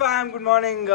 Fam good morning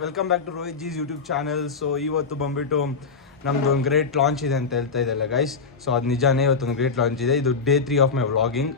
welcome back to Rohit ji's YouTube channel. So ಇವತ್ತು ಬಂದ್ಬಿಟ್ಟು ನಮ್ದು ಒಂದು ಗ್ರೇಟ್ ಲಾಂಚ್ ಇದೆ ಅಂತ ಹೇಳ್ತಾ ಇದೆಲ್ಲ ಗೈಸ್. ಸೊ ಅದು ನಿಜಾನೇ, ಇವತ್ತೊಂದು ಗ್ರೇಟ್ ಲಾಂಚ್ ಇದೆ. ಇದು day 3 of my vlogging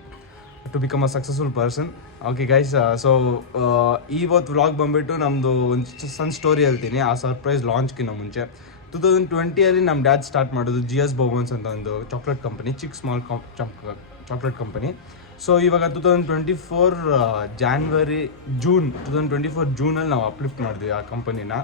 to become a successful person. Okay guys, so ಇವತ್ತು ವ್ಲಾಗ್ ಬಂದ್ಬಿಟ್ಟು ನಮ್ಮದು ಒಂದು ಸಣ್ಣ ಸ್ಟೋರಿ ಹೇಳ್ತೀನಿ. ಆ ಸರ್ಪ್ರೈಸ್ ಲಾಂಚ್ಗಿಂತ ಮುಂಚೆ 2020 ನಮ್ಮ ಡ್ಯಾಡ್ ಸ್ಟಾರ್ಟ್ ಮಾಡೋದು GS ಬೌಬನ್ಸ್ ಅಂತ ಒಂದು ಚಾಕ್ಲೇಟ್ ಕಂಪನಿ, ಚಿಕ್ಕ ಸ್ಮಾಲ್ ಚಾಕ್ಲೇಟ್ ಕಂಪನಿ. ಸೊ ಇವಾಗ 2024 ಜೂನ್ 2024 ಜೂನಲ್ಲಿ ನಾವು ಅಪ್ಲಿಫ್ಟ್ ಮಾಡಿದ್ವಿ ಆ ಕಂಪನಿನ.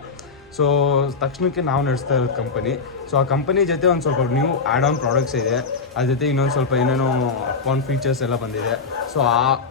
ಸೊ ತಕ್ಷಣಕ್ಕೆ ನಾವು ನಡೆಸ್ತಾ ಇರೋದು ಕಂಪನಿ. ಸೊ ಆ ಕಂಪನಿ ಜೊತೆ ಒಂದು ಸ್ವಲ್ಪ ನ್ಯೂ ಆ್ಯಡ್ ಆನ್ ಪ್ರಾಡಕ್ಟ್ಸ್ ಇದೆ, ಅದ್ರ ಜೊತೆ ಇನ್ನೊಂದು ಸ್ವಲ್ಪ ಏನೇನೋ ಫಾನ್ ಫೀಚರ್ಸ್ ಎಲ್ಲ ಬಂದಿದೆ. ಸೊ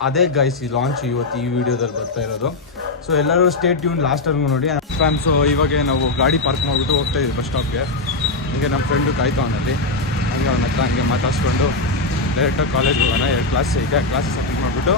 ಅದೇ ಗೈಸ್ ಈ ಲಾಂಚ್ ಇವತ್ತು ಈ ವಿಡಿಯೋದಲ್ಲಿ ಬರ್ತಾ ಇರೋದು. ಸೊ ಎಲ್ಲರೂ ಸ್ಟೇ ಟ್ಯೂನ್ ಲಾಸ್ಟ್ವರೆಗೂ ನೋಡಿ ಫ್ಯಾಮ್. ಸೊ ಇವಾಗ ನಾವು ಗಾಡಿ ಪಾರ್ಕ್ ಮಾಡಿಬಿಟ್ಟು ಹೋಗ್ತಾ ಇದ್ವಿ ಬಸ್ ಸ್ಟಾಪ್ಗೆ. ಹಂಗೆ ನಮ್ಮ ಫ್ರೆಂಡು ಕಾಯ್ತು ಅವನಲ್ಲಿ, ಹಂಗೆ ಅವನ ಹತ್ರ ಹಂಗೆ ಮಾತಾಡ್ಸ್ಕೊಂಡು ಡೈರೆಕ್ಟಾಗಿ ಕಾಲೇಜ್ಗೆ ಹೋಗೋಣ. 2 ಕ್ಲಾಸ್ ಐತೆ, ಕ್ಲಾಸಸ್ ಅಟೆಂಡ್ ಮಾಡಿಬಿಟ್ಟು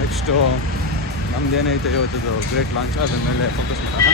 ನೆಕ್ಸ್ಟು ನಮ್ದು ಏನೈತೆ ಇವತ್ತು ಗ್ರೇಟ್ ಲಾಂಚ್ ಅದ್ರ ಮೇಲೆ ಫೋಕಸ್ ಮಾಡೋಣ.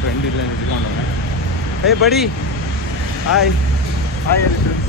ಫ್ರೆಂಡ್ ಇಲ್ಲೇ ನಿಂತ್ಕೊಂಡವನೆ. ಹೇ ಬಡಿ, ಹಾಯ್ ಹಾಯ್ ಅಲ್ಲಿ ಫ್ರೆಂಡ್ಸ್.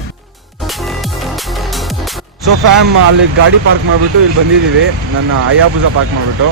ಸೊ ಫ್ಯಾಮ್ ಅಲ್ಲಿ ಗಾಡಿ ಪಾರ್ಕ್ ಮಾಡಿಬಿಟ್ಟು ಇಲ್ಲಿ ಬಂದಿದ್ದೀವಿ. ನನ್ನ ಅಯ್ಯಾಬುಜ ಪಾರ್ಕ್ ಮಾಡಿಬಿಟ್ಟು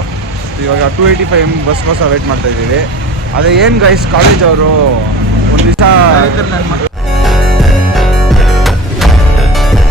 ಇವಾಗ 285 ಬಸ್ಗೋಸ್ಕರ ವೇಟ್ ಮಾಡ್ತಾ ಇದ್ದೀವಿ. ಅದೇ ಏನು ಗೈಸ್, ಕಾಲೇಜ್ ಅವರು ಒಂದು ದಿವಸ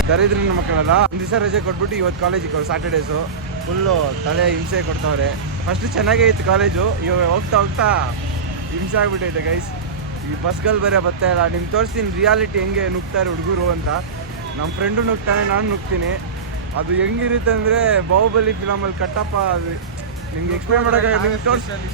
ದರಿದ್ರ ನಮ್ಮ ಮಕ್ಕಳೆಲ್ಲ ಒಂದು ದಿವಸ ರಜೆ ಕೊಟ್ಬಿಟ್ಟು ಇವತ್ತು ಕಾಲೇಜಿಗೆ ಸ್ಯಾಟರ್ಡೇಸು ಫುಲ್ಲು ತಲೆ ಹಿಂಸೆ ಕೊಡ್ತಾವ್ರೆ. ಫಸ್ಟು ಚೆನ್ನಾಗೇ ಇತ್ತು ಕಾಲೇಜು, ಇವಾಗ ಹೋಗ್ತಾ ಹೋಗ್ತಾ ಹಿಂಸೆ ಆಗ್ಬಿಟ್ಟೈತೆ ಗೈಸ್. ಈ ಬಸ್ಗಳು ಬೇರೆ ಬರ್ತಾ ಇಲ್ಲ. ನಿಮ್ಗೆ ತೋರಿಸ್ತೀನಿ ರಿಯಾಲಿಟಿ ಹೆಂಗೆ ನುಗ್ತಾರೆ ಹುಡುಗರು ಅಂತ. ನಮ್ಮ ಫ್ರೆಂಡು ನುಗ್ತಾನೆ, ನಾನು ನುಗ್ತೀನಿ. ಅದು ಹೆಂಗಿರುತ್ತೆ ಅಂದರೆ ಬಾಹುಬಲಿ ಫಿಲಮಲ್ಲಿ ಕಟ್ಟಪ್ಪ, ಅದು ನಿಮ್ಗೆ ಎಕ್ಸ್ಪ್ಲೇನ್ ಮಾಡೋಕೆ ನಿಮ್ಗೆ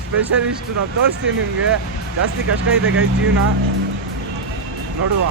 ಸ್ಪೆಷಲಿಸ್ಟ್ ನಾವು ತೋರಿಸ್ತೀವಿ ನಿಮಗೆ. ಜಾಸ್ತಿ ಕಷ್ಟ ಇದೆ ಗೈಸ್ ಜೀವನ, ನೋಡುವ.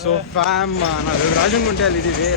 ಸೊ ಫ್ಯಾಮ್ ನಾವು ರಾಜನಕುಂಟೆಯಲ್ಲಿ ಇದ್ದೀವಿ.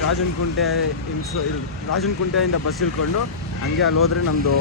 ರಾಜನಕುಂಟೆಯಿಂದ ಬಸ್ ಇಳ್ಕೊಂಡು ಹಂಗೆ ಅಲ್ಲಿ ಹೋದರೆ ನಮ್ಮದು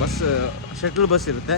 ಬಸ್ ಶಟಲ್ ಬಸ್ ಇರುತ್ತೆ.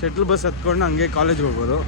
ಶಟಲ್ ಬಸ್ ಹತ್ಕೊಂಡು ಹಂಗೆ ಕಾಲೇಜ್ಗೆ ಹೋಗೋದು.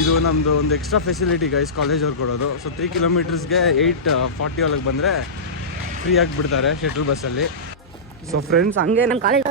ಇದು ನಮ್ಮದು ಒಂದು ಎಕ್ಸ್ಟ್ರಾ ಫೆಸಿಲಿಟಿ ಗೈಸ್ ಕಾಲೇಜವ್ರು ಕೊಡೋದು. ಸೊ 3 ಕಿಲೋಮೀಟರ್ಸ್ಗೆ 8:40 ಒಳಗೆ ಬಂದರೆ ಫ್ರೀ ಆಗಿ ಬಿಡ್ತಾರೆ ಶಟಲ್ ಬಸ್ಸಲ್ಲಿ. ಸೊ ಫ್ರೆಂಡ್ಸ್ ಹಂಗೆ ನಮ್ಮ ಕಾಲೇಜ್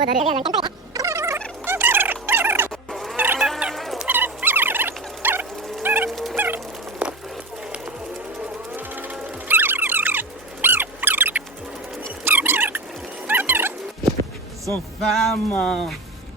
ಸೊ ಫ್ಯಾಮ್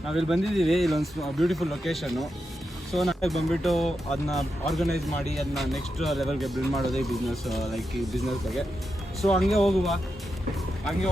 ನಾವಿಲ್ಲಿ ಬಂದಿದ್ದೀವಿ. ಇಲ್ಲೊಂದು ಬ್ಯೂಟಿಫುಲ್ ಲೊಕೇಶನ್ನು. ಸೊ ನಾಳೆ ಬಂದುಬಿಟ್ಟು ಅದನ್ನ ಆರ್ಗನೈಸ್ ಮಾಡಿ ಅದನ್ನ ನೆಕ್ಸ್ಟ್ ಲೆವೆಲ್ಗೆ ಬಿಲ್ಡ್ ಮಾಡೋದೇ ಬಿಸ್ನೆಸ್, ಲೈಕ್ ಈ ಬಿಸ್ನೆಸ್ ಬಗ್ಗೆ. ಸೊ ಹಂಗೆ ಹೋಗುವ ಇಲ್ಲಿ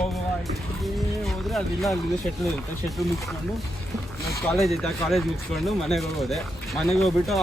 ಹೋದರೆ ಅಲ್ಲಿಲ್ಲ, ಅಲ್ಲಿದೆ ಶಟ್ಲ್ ಇರುತ್ತೆ. ಶಟ್ಲ್ ಮುಗಿಸ್ಕೊಂಡು ಕಾಲೇಜ್ ಐತೆ, ಕಾಲೇಜ್ ಮುಗಿಸ್ಕೊಂಡು ಮನೆಗೆ ಹೋಗೋದೆ. ಮನೆಗೆ ಹೋಗ್ಬಿಟ್ಟು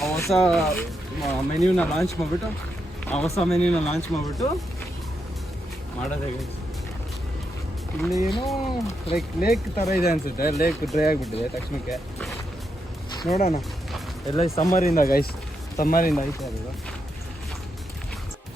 ಆ ಹೊಸ ಮೆನ್ಯೂನ ಲಾಂಚ್ ಮಾಡಿಬಿಟ್ಟು ಮಾಡೋದೇ. ಇಲ್ಲಿ ಏನೋ ಲೈಕ್ ಲೇಕ್ ಥರ ಇದೆ ಅನಿಸುತ್ತೆ. ಲೇಕ್ ಡ್ರೈ ಆಗಿಬಿಟ್ಟಿದೆ ತಕ್ಷಣಕ್ಕೆ. ನೋಡೋಣ, ಎಲ್ಲ ಸಮ್ಮರಿಂದ ಐತೆ ಅದು.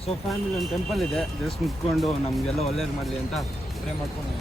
ಸೊ ಫ್ಯಾಮಿಲಿ ಒಂದು ಟೆಂಪಲ್ ಇದೆ, ಜಸ್ಟ್ ಮುಟ್ಕೊಂಡು ನಮಗೆಲ್ಲ ಒಳ್ಳೇದು ಮಾಡಲಿ ಅಂತ ಪ್ರೇ ಮಾಡ್ಕೊಂಡು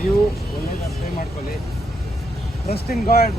ನೀವು ಒಳ್ಳೇದು ಪ್ರೇ ಮಾಡ್ಕೊಳ್ಳಿ. Trust in god.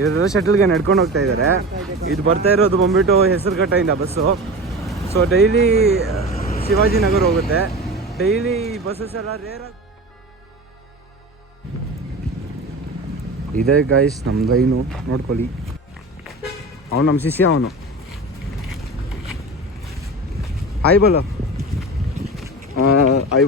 ಇದ್ರ ಶಟಲ್ಗೆ ನಡ್ಕೊಂಡು ಹೋಗ್ತಾ ಇದ್ದಾರೆ. ಇದು ಬರ್ತಾ ಇರೋದು ಬಂದ್ಬಿಟ್ಟು ಹೆಸರುಘಟ್ಟದಿಂದ ಬಸ್ಸು. ಸೊ ಡೈಲಿ ಶಿವಾಜಿನಗರ ಹೋಗುತ್ತೆ. ಡೈಲಿ ಬಸ್ಸಸ್ ಎಲ್ಲ ರೇರಾಗಿ ಇದೆ ಗೈಸ್. ನಮ್ಮ ಲೈನು ನೋಡ್ಕೊಳ್ಳಿ. ಅವನು ನಮ್ಮ ಶಿಷ್ಯ, ಅವನು ಆಯ್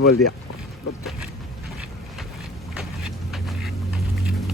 ಬೋಲ್ದಿಯಾ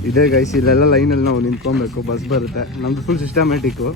ಇದೇ ಗೈಸ್. ಇಲ್ಲೆಲ್ಲ ಲೈನಲ್ಲಿ ನಾವು ನಿಂತ್ಕೊಬೇಕು, ಬಸ್ ಬರುತ್ತೆ. ನಮ್ದು ಫುಲ್ ಸಿಸ್ಟಮ್ಯಾಟಿಕ್ಕು.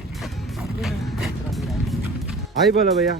ಆಯ್ ಬೋಲ ಭಯ್ಯ,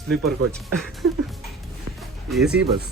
ಸ್ಲೀಪರ್ ಕೋಚ್, AC ಬಸ್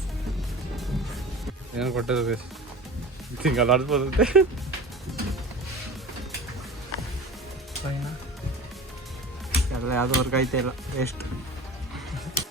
ಏನೋ ಕೊಟ್ಟದು ಗೈಸ್. ಸಿಂಗಲ್ ಆಡ್ಬೋದಂತೆ. ಎಲ್ಲ ಯಾವುದು ವರ್ಕ್ ಆಯ್ತಾ ಇಲ್ಲ, ಎಷ್ಟು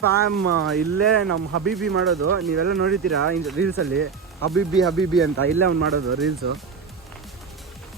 ಫ್ಯಾಮ್. ಇಲ್ಲೇ ನಮ್ಮ ಹಬೀಬಿ ಮಾಡೋದು, ನೀವೆಲ್ಲ ನೋಡಿದ್ದೀರಾ ರೀಲ್ಸಲ್ಲಿ. ಹಬೀಬಿ ಅಂತ ಇಲ್ಲೇ ಅವ್ನು ಮಾಡೋದು ರೀಲ್ಸು.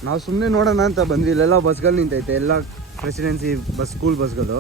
ನಾವು ಸುಮ್ಮನೆ ನೋಡೋಣ ಅಂತ ಬಂದ್ವಿ. ಇಲ್ಲೆಲ್ಲ ಬಸ್ಗಳು ನಿಂತೈತೆ, ಎಲ್ಲ ಪ್ರೆಸಿಡೆನ್ಸಿ ಬಸ್, ಸ್ಕೂಲ್ ಬಸ್ಗಳು.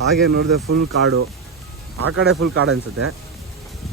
ಹಾಗೆ ನೋಡಿದೆ ಫುಲ್ ಕಾಡು. ಆ ಕಡೆ ಫುಲ್ ಕಾಡು ಅನಿಸುತ್ತೆ,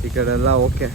ಈ ಕಡೆ ಎಲ್ಲ ಓಕೆ.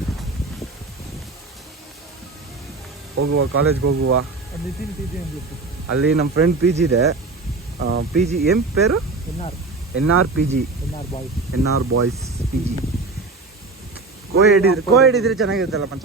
ಹೋಗುವ ಕಾಲೇಜ್ಗೆ ಹೋಗುವ. ನಿತಿನ್ ಪಿ ಜಿ ಅಂತ ಅಲ್ಲಿ ನಮ್ಮ ಫ್ರೆಂಡ್ ಪಿ ಜಿ ಇದೆ. ಪಿ ಜಿ ಏನು ಪೇರು? N R P G, N R boys P G. Coed ಇದ್ರೆ ಚೆನ್ನಾಗಿರುತ್ತಲ್ಲ ಪಂಚ.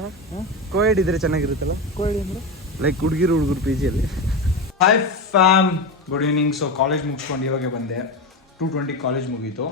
ಕೋಎಡ್ ಇದ್ರೆ ಚೆನ್ನಾಗಿರುತ್ತಲ್ಲ. ಕೋಎಡ್ ಅಂದ್ರೆ ಲೈಕ್ ಹುಡುಗರು ಪಿ ಜಿಯಲ್ಲಿ. Hi fam, good evening. So college ಮುಗಿಸ್ಕೊಂಡು ಇವಾಗೆ ಬಂದೆ. 2:20 ಕಾಲೇಜ್ ಮುಗೀತು.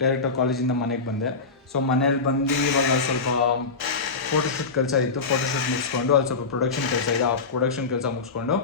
ಡೈರೆಕ್ಟಾಗಿ ಕಾಲೇಜಿಂದ ಮನೆಗೆ ಬಂದೆ. ಸೊ ಮನೇಲಿ ಬಂದು ಇವಾಗ ಸ್ವಲ್ಪ ಫೋಟೋಶೂಟ್ ಕೆಲಸ ಇತ್ತು. ಫೋಟೋಶೂಟ್ ಮುಗಿಸ್ಕೊಂಡು ಅಲ್ಲಿ ಸ್ವಲ್ಪ ಪ್ರೊಡಕ್ಷನ್ ಕೆಲಸ ಇದೆ. ಆ ಪ್ರೊಡಕ್ಷನ್ ಕೆಲಸ ಮುಗಿಸ್ಕೊಂಡು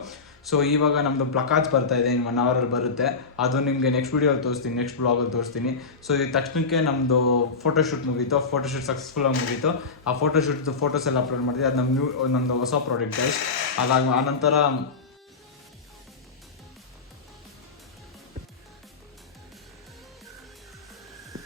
ಸೊ ಇವಾಗ ನಮ್ಮದು ಪ್ಲಕಾರ್ಡ್ಸ್ ಬರ್ತಾ ಇದೆ. ಇನ್ನು 1 ಅವರಲ್ಲಿ ಬರುತ್ತೆ. ಅದು ನಿಮಗೆ ನೆಕ್ಸ್ಟ್ ವೀಡಿಯೋಲ್ಲಿ ತೋರಿಸ್ತೀನಿ, ನೆಕ್ಸ್ಟ್ ಬ್ಲಾಗಲ್ಲಿ ತೋರಿಸ್ತೀನಿ. ಸೊ ಈ ತಕ್ಷಣಕ್ಕೆ ನಮ್ಮದು ಫೋಟೋಶೂಟ್ ಮುಗೀತು. ಆ ಫೋಟೋಶೂಟ್ ಸಕ್ಸಸ್ಫುಲ್ಲಾಗಿ ಮುಗೀತು. ಆ ಫೋಟೋಶೂಟ್ದು ಫೋಟೋಸ್ ಎಲ್ಲ ಅಪ್ಲೋಡ್ ಮಾಡಿದೆ. ಅದು ನಮ್ಮದು ಹೊಸ ಪ್ರಾಡಕ್ಟ್ ಗೈಸ್. ಆನಂತರ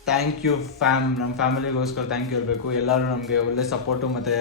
ಥ್ಯಾಂಕ್ ಯು ಫ್ಯಾಮ್. ನಮ್ಮ ಫ್ಯಾಮಿಲಿಗೋಸ್ಕರ ಥ್ಯಾಂಕ್ ಯು ಇರಬೇಕು. ಎಲ್ಲರೂ ನಮಗೆ ಒಳ್ಳೆ ಸಪೋರ್ಟು ಮತ್ತು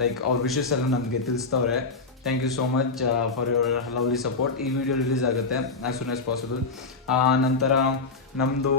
ಲೈಕ್ ಅವ್ರ ವಿಷಸ್ ಎಲ್ಲ ನಮಗೆ ತಿಳಿಸ್ತವ್ರೆ. Thank you so much for your lovely support. ಈ ವಿಡಿಯೋ ರಿಲೀಸ್ ಆಗುತ್ತೆ ಆ್ಯಸ್ ಸೂನ್ ಆಸ್ ಪಾಸಿಬಲ್. ನಂತರ ನಮ್ಮದು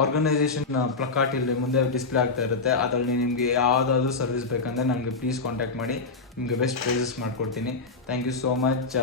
ಆರ್ಗನೈಸೇಷನ್ ಪ್ಲಕಾರ್ಟ್ ಇಲ್ಲಿ ಮುಂದೆ ಡಿಸ್ಪ್ಲೇ ಆಗ್ತಾ ಇರುತ್ತೆ. ಅದರಲ್ಲಿ ನಿಮಗೆ ಯಾವುದಾದ್ರೂ ಸರ್ವಿಸ್ ಬೇಕಂದರೆ ನನಗೆ ಪ್ಲೀಸ್ ಕಾಂಟ್ಯಾಕ್ಟ್ ಮಾಡಿ. ನಿಮಗೆ ಬೆಸ್ಟ್ ಪ್ರೈಸಸ್ ಮಾಡಿಕೊಡ್ತೀನಿ. Thank you so much.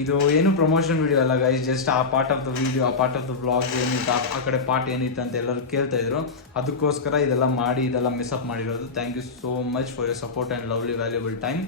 ಇದು ಏನು ಪ್ರಮೋಷನ್ ವೀಡಿಯೋ ಅಲ್ಲ guys, just a part of the video, a part of the blog ಏನಿತ್ತು, ಆ ಕಡೆ ಪಾರ್ಟ್ ಏನಿತ್ತು ಅಂತ ಎಲ್ಲರೂ ಕೇಳ್ತಾಯಿದ್ರು. ಅದಕ್ಕೋಸ್ಕರ ಇದೆಲ್ಲ ಮಾಡಿ, ಇದೆಲ್ಲ ಮಿಸ್ಅಪ್ ಮಾಡಿರೋದು. Thank you so much for your support and lovely valuable time.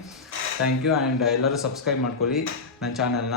Thank you. And ಎಲ್ಲರೂ ಸಬ್ಸ್ಕ್ರೈಬ್ ಮಾಡ್ಕೊಳ್ಳಿ ನನ್ನ ಚಾನಲ್ನ.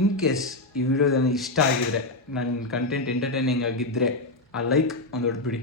ಇನ್ ಕೇಸ್ ಈ ವಿಡಿಯೋದಲ್ಲಿ ಇಷ್ಟ ಆಗಿದ್ರೆ, ನನ್ನ ಕಂಟೆಂಟ್ ಎಂಟರ್ಟೈನಿಂಗ್ ಆಗಿದ್ದರೆ ಆ ಲೈಕ್ ಒಂದು ಹೊಡೆದ್ಬಿಡಿ.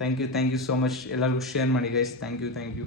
Thank you so much. ಎಲ್ಲರಿಗೂ ಶೇರ್ ಮಾಡಿ ಗೈಸ್. Thank you.